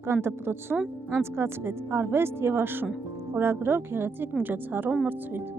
Տնտեսական դպրոցում անցկացվեց արվեստ և աշուն խորագրով գեղեցիկ միջոցառում մրցույթ։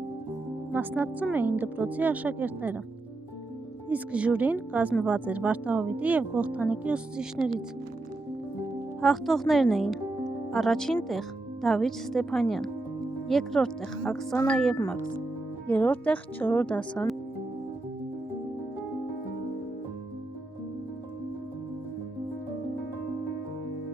Մասնակցում էին դպրոցի աշակերտները, իսկ ժյուրին կազմված էր Վարդահովիտի և Գողթանիկի ուսուցիչներից։ Հաղթողներն էին առաջին տեղ Դավիթ Ստեփանյան, երկրորդ տեղ Աքսանա և Մաքս, երրորդ տեղ 4-րդ դասարան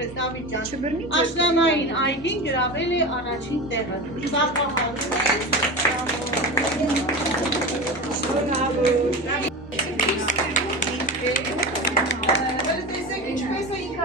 Աշնանային այգին գրավել է առաջին տեղը։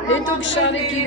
Հետո Շարիկի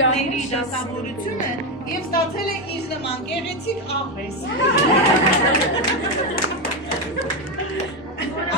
դասավորությունը և ստացել է ինձ նման գեղեցիկ ափես։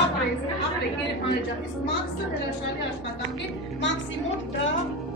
Ապրեք երեխաներ ջան, իսկ Մաքսը հրաշալի աշխատանք է, Մաքսի մոտ դա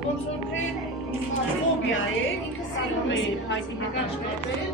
ոնց որ թե ֆոբիա է, ինքը սիրում է հայտնի հետ աշխատել։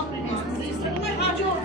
Ապրեք Մաքսը, սիրում է հաջորդ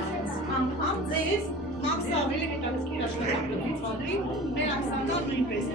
անգամ ձեզ Մաքսը ավելի հետաքրքիր աշխատանք կցուցադրի, մեր Աքսանան նույնպես։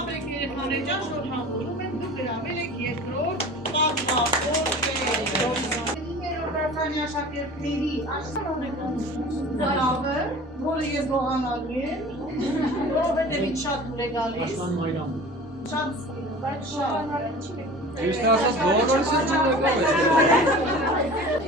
Ապրեք երեխաներ ջան, շնորհավորում եմ, դուք գրավել եք երկրորդ պատվավոր Դասարանի աշակերտների դրավը, որը ես գողանալու եմ, որովհետև շատ դուր է գալիս։ Շատ բայց շատ։ Ես ասած բոլորս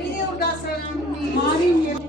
Ինիոր դասարանի Մարին և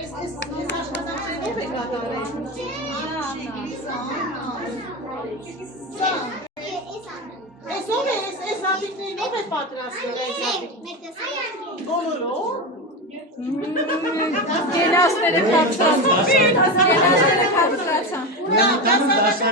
ես աշխատանքներով է կատարել։ Ես ով է, ես զատիկներին ով է պատրաստել այս զատիկներին։ Բոլորով։ Գենասները կապսրացան։ Դասարանը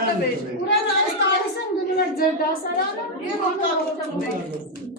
տվեր։ Ուրեմն այս տարիս են գնում եք ձեր դասարանը և օգտագործում եք։